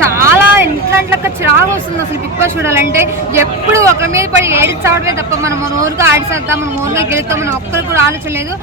చాలా ఇంట్లో చిరాకు వస్తుంది అసలు బిగ్ బాస్ చూడాలంటే. ఎప్పుడు ఒకరి మీద పడి ఏడిచావడమే తప్ప మనం ఓన్గా ఆడిసేద్దాం, మనం ఓన్గా గెలుస్తాం, మనం ఒక్కరు కూడా ఆలోచన లేదు.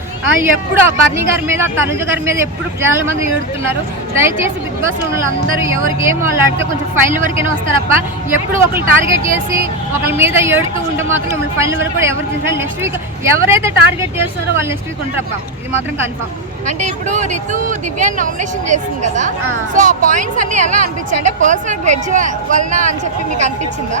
ఎప్పుడు ఆ బర్నీ గారి మీద, తనుజ గారి మీద ఎప్పుడు జనాల మంది ఏడుతున్నారు. దయచేసి బిగ్ బాస్లో ఉన్న వాళ్ళందరూ ఎవరికి ఏం వాళ్ళు ఆడితే కొంచెం ఫైనల్ వరకైనా వస్తారప్ప. ఎప్పుడు ఒకరు టార్గెట్ చేసి ఒకరి మీద ఏడుతూ ఉంటే మాత్రం మిమ్మల్ని ఫైనల్ వరకు కూడా ఎవరు చేసినా నెక్స్ట్ వీక్ ఎవరైతే టార్గెట్ చేస్తున్నారో వాళ్ళు నెక్స్ట్ వీక్ ఉంటారప్ప. ఇది మాత్రం కన్ఫర్మ్. అంటే ఇప్పుడు రితు దివ్యాన్ని నామినేషన్ చేసింది కదా, సో ఆ పాయింట్స్ అన్ని ఎలా అనిపించాయి? అంటే పర్సనల్ గ్రెడ్జ్ వలన అని చెప్పి మీకు అనిపించిందా?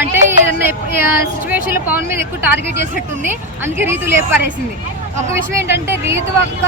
అంటే ఏదన్నా సిచ్యువేషన్లో పవన్ మీద ఎక్కువ టార్గెట్ చేసినట్టుంది, అందుకే రీతు లేపారేసింది. ఒక విషయం ఏంటంటే రీతు అక్క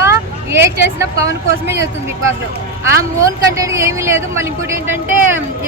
ఏ చేసినా పవన్ కోసమే చేస్తుంది బిగ్ బాస్లో. ఆమె ఓన్ కంటెంట్ ఏమీ లేదు. మళ్ళీ ఇంకోటి ఏంటంటే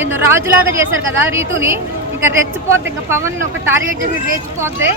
ఏదో రాజులాగా చేశారు కదా రీతుని, ఇంకా రెచ్చిపోతే, ఇంకా పవన్ ఒక టార్గెట్ చేసి రెచ్చిపోతే.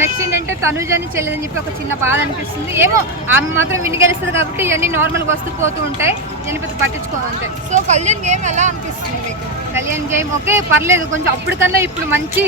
నెక్స్ట్ ఏంటంటే తనుజని చెల్లేదని చెప్పి ఒక చిన్న బాధ అనిపిస్తుంది. ఏమో ఆమె మాత్రం విని గెలుస్తుంది కాబట్టి ఇవన్నీ నార్మల్గా వస్తూ పోతూ ఉంటాయి, నేను పెద్ద పట్టించుకోవాలంటే. సో కళ్యాణ్ గేమ్ ఎలా అనిపిస్తుంది మీకు? కళ్యాణ్ గేమ్ ఓకే పర్లేదు, కొంచెం అప్పటికన్నా ఇప్పుడు మంచి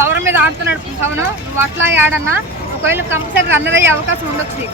పవర్ మీద ఆడుతున్నాడు పవన్. నువ్వు అట్లా ఆడన్నా ఒకవేళ కంపల్సరీ రన్నర్ అయ్యే అవకాశం ఉండొచ్చు.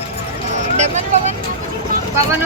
పవన్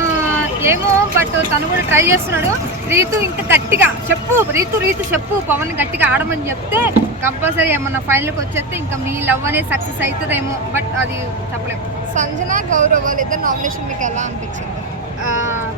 ఏమో బట్ తను కూడా ట్రై చేస్తున్నాడు. రీతు ఇంకా గట్టిగా చెప్పు, రీతు చెప్పు, పవన్ గట్టిగా ఆడమని చెప్తే కంపల్సరీ ఏమన్నా ఫైనల్కి వచ్చేస్తే ఇంకా మీ లవ్ అనేది సక్సెస్ అవుతుందేమో, బట్ అది చెప్పలేము. సంజన గౌరవ్ వాళ్ళిద్దరు నామినేషన్ మీకు ఎలా అనిపించింది?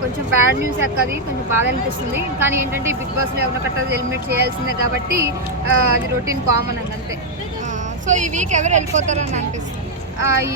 కొంచెం బ్యాడ్ న్యూస్ అది కొంచెం బాధ అనిపిస్తుంది. కానీ ఏంటంటే ఈ బిగ్ బాస్లో ఎవరినో కట్టది ఎలిమినేట్ చేయాల్సిందే కాబట్టి అది రొటీన్ కామన్ అంతే. సో ఈ వీక్ ఎవరు వెళ్ళిపోతారని అనిపిస్తుంది?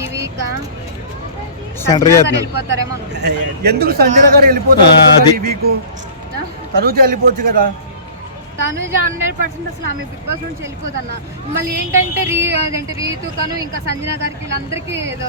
ఈ వీక్ వెళ్ళిపోతారేమో. ఎందుకు సంజన గారు వెళ్ళిపోతారు ఈ వీక్? తనుజ వెళ్ళిపోవచ్చు కదా. తనుజ 100% అసలు ఆమె బిగ్ బాస్ నుంచి వెళ్ళిపోదన్న. మళ్ళీ ఏంటంటే అదేంటి రీతు కను ఇంకా సంజన గారికి వీళ్ళందరికీ ఏదో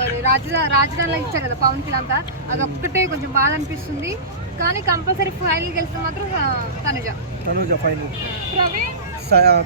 రాజధానిలో ఇచ్చారు కదా పవన్ కి అంతా, అదొక్కటే కొంచెం బాధ అనిపిస్తుంది. కానీ కంపల్సరీ ఫైనల్ గెలిస్తే మాత్రం తనుజ ఫైనల్.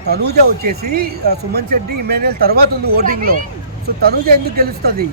తనుజ వచ్చేసి సుమన్ శెట్టి, ఇమాన్యుయల్ తర్వాత ఉంది ఓటింగ్ లో. సో తనుజ ఎందుకు గెలుస్తుంది?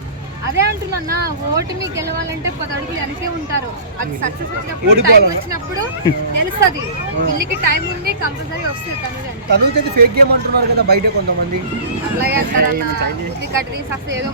అదే అంటున్నా, ఓటుని గెలవాలంటే 10 అడుగులు వెనకే ఉంటారు. అది సక్సెస్ వచ్చినప్పుడు టైం వచ్చినప్పుడు తెలుస్తుంది. ఇల్లుకి టైం ఉంది, కంపల్సరీ వస్తుంది. తనుజ ఫేక్ గేమ్ అంటున్నారు కదా బయట కొంతమంది. అలాగే అంటారన్న, బుద్ధి కట్టి సక్సెస్ ఏదో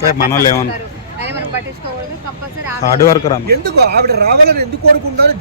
అని మనం పట్టించుకోకూడదు. కంపల్సరీ ఎందుకు ఆవిడ రావాలని ఎందుకు కోరుకుంటారు?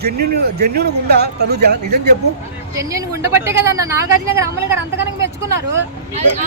జెన్యున్ ఉందా తనుజ? నిజం చెప్పు. జెన్యున్ ఉండబట్టే కదా అన్న నాగార్జున గారు అమలు గారు అంతగానో మెచ్చుకున్నారు.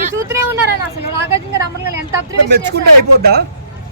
ఈ సూత్రే ఉన్నారన్న అసలు నాగార్జున గారు అమలు గారు ఎంత మెచ్చుకుంటే అయిపోద్దా?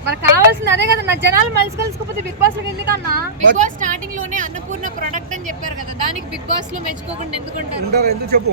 మనకు కావాల్సింది అదే కదా, నా జనాలు కలిసిపోతే బిగ్ బాస్ లో ఎందుకన్నా? బిగ్ బాస్ స్టార్టింగ్ లోనే అన్నపూర్ణ ప్రొడక్ట్ అని చెప్పారు కదా, దానికి బిగ్ బాస్ లో మెచ్చుకోకుండా ఎందుకుంటారు? ఎందుకు చెప్పు.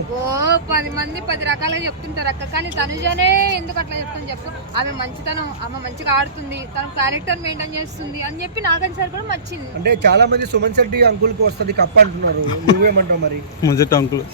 10 మంది 10 రకాలుగా చెప్తుంటారు అక్క, కానీ తనుజనే ఎందుకు అట్లా చెప్తుంది చెప్పు? ఆమె మంచితనం, ఆమె మంచిగా ఆడుతుంది, తన క్యారెక్టర్ మెయింటైన్ చేస్తుంది అని చెప్పి నాగార్జున సార్ కూడా నచ్చింది. అంటే చాలా మంది సుమన్ శెట్టి అంకుల్ కి వస్తుంది కప్ అంటున్నారు, నువ్వేమంటావు మరి?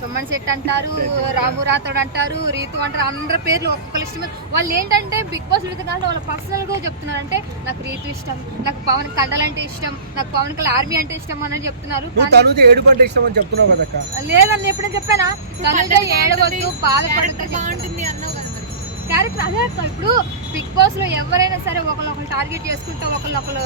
సుమన్ శెట్టి అంటారు, రాము రాథోడ్ అంటారు, రీతు అంటారు, అందరి పేర్లు ఒక్కొక్కరు ఇష్టం. వాళ్ళు ఏంటంటే బిగ్ బాస్ కాదు వాళ్ళ పర్సనల్ గా చెప్తున్నారు. అంటే నాకు రీతు ఇష్టం, నాకు పవన్ కళ్యాణ్ అంటే ఇష్టం, నాకు పవన్ కళ్యాణ్ ఆర్మీ అంటే ఇష్టం అని చెప్తున్నారు. తనుజ ఏడుపు అంటే ఇష్టం అని చెప్తున్నావు కదా? లేదని ఎప్పుడైనా చెప్పానా? తనుజ ఏడవద్దు, బాధపడుతూ బాగుంటుంది అన్నావు కదా. క్యారెక్టర్ అదే అక్క. ఇప్పుడు బిగ్ బాస్ లో ఎవరైనా సరే ఒకళ్ళు టార్గెట్ చేసుకుంటూ ఒకళ్ళు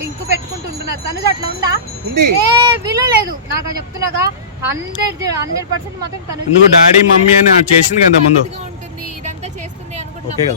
లింక్ పెట్టుకుంటూ ఉంటున్నారు. తనుజ అట్లా ఉందా? ఏ విలువ లేదు. నాకు చెప్తున్నాగా 100% మాత్రం తనుజ డాడీ మమ్మీ అని చేసింది కదా ముందు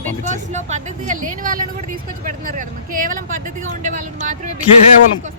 బిగ్ బాస్ లో పద్ధతిగా లేని వాళ్ళని కూడా తీసుకొచ్చి పెడుతున్నారు కదా, కేవలం పద్ధతిగా ఉండే వాళ్ళని మాత్రమే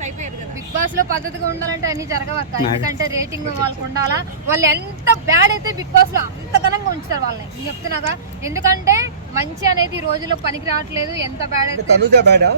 అయిపోయారు కదా. బిగ్ బాస్ లో పద్ధతిగా ఉండాలంటే అన్ని జరగవక్క, ఎందుకంటే రేటింగ్ వాళ్ళకు ఉండాలా. వాళ్ళు ఎంత బ్యాడ్ అయితే బిగ్ బాస్ లో అంత ఘనంగా ఉంచుతారు వాళ్ళని, నేను చెప్తున్నాగా. ఎందుకంటే మంచి అనేది ఈ రోజుల్లో పనికి రావట్లేదు. ఎంత బ్యాడ్ అయితే తనుజ బ్యాడా?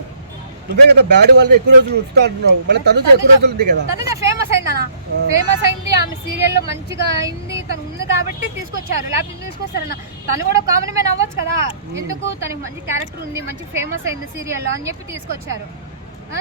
నువ్వే కదా బ్యాడ్ వాళ్ళు ఎక్కువ రోజులు ఉంచుతా అంటున్నావు, మళ్ళీ తనుజ ఎక్కువ రోజులు ఉంది కదా. తనుజ ఫేమస్ అయింది అన్న, ఫేమస్ అయింది, ఆమె సీరియల్లో మంచిగా అయింది, తను ఉంది కాబట్టి తీసుకొచ్చారు, లేకపోతే తీసుకొస్తారన్న. తను కూడా కామన్ మ్యాన్ అవ్వచ్చు కదా, ఎందుకు? తనకి మంచి క్యారెక్టర్ ఉంది, మంచి ఫేమస్ అయింది సీరియల్లో అని చెప్పి తీసుకొచ్చారు.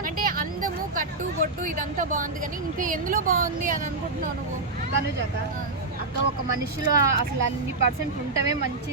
అంటే అందము, కట్టు, బొట్టు ఇదంతా బాగుంది, కానీ ఇంకా ఎందులో బాగుంది అని అనుకుంటున్నావు నువ్వు? తనుజక అక్క ఒక మనిషిలో అసలు అన్ని % ఉంటమే మంచి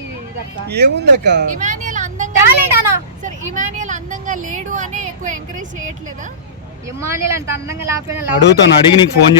ఏముందక్క. ఇమాన్యుయల్ అందంగా సరే, ఇమాన్యుయల్ అందంగా లేడు అని ఎక్కువ ఎంకరేజ్ చేయట్లేదా? ఇమాన్యుయల్ అంత అందంగా లేకపోయినా అడుగుతాను, అడిగి నీకు ఫోన్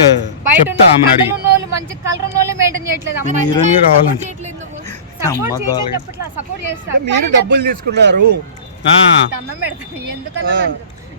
చెప్తా. మంచి కలర్ ఉన్నోళ్ళు మెయింటైన్ చేయట్లేదు. సపోర్ట్ చేస్తారు. మీరు డబ్బులు తీసుకున్నారు, దండం పెడతాను ఎందుకన్నా.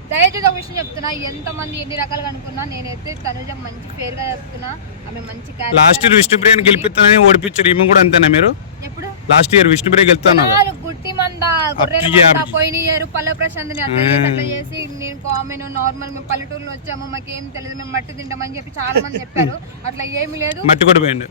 దయచేసి ఒక విషయం చెప్తున్నా, ఎంతమంది ఎన్ని రకాలుగా అనుకున్నా నేనైతే తనుజ మంచి పేరు గా చెప్తున్నా. ఆమె మంచి లాస్ట్ ఇయర్ విష్ణుప్రియని గెలిపిస్తానని ఓడిపించారు, ఈమె కూడా అంతేనా? మీరు ఎప్పుడు లాస్ట్ ఇయర్ విష్ణుప్రియ గెలుస్తాను గుట్టి మంది మండ గొర్రెల మండ పోయిన ఇయర్ పల్లె ప్రశాంత్ని అట్లా చేసి నేను కామెన్ నార్మల్ మేము పల్లెటూరులో వచ్చాము మాకేం తెలియదు మేము మట్టి తింటామని చెప్పి చాలా మంది చెప్పారు. అట్లా ఏమీ లేదు. మట్టి కూడా పోయిండు.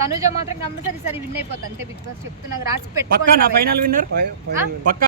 తనుజ మాత్రం కంపల్సరీ విన్ అయిపోతుంది అంతే. బిగ్ బాస్ చెప్తున్నా రాసి పక్కా నా ఫైనల్ విన్నర్ ఫైనల్ పక్కా.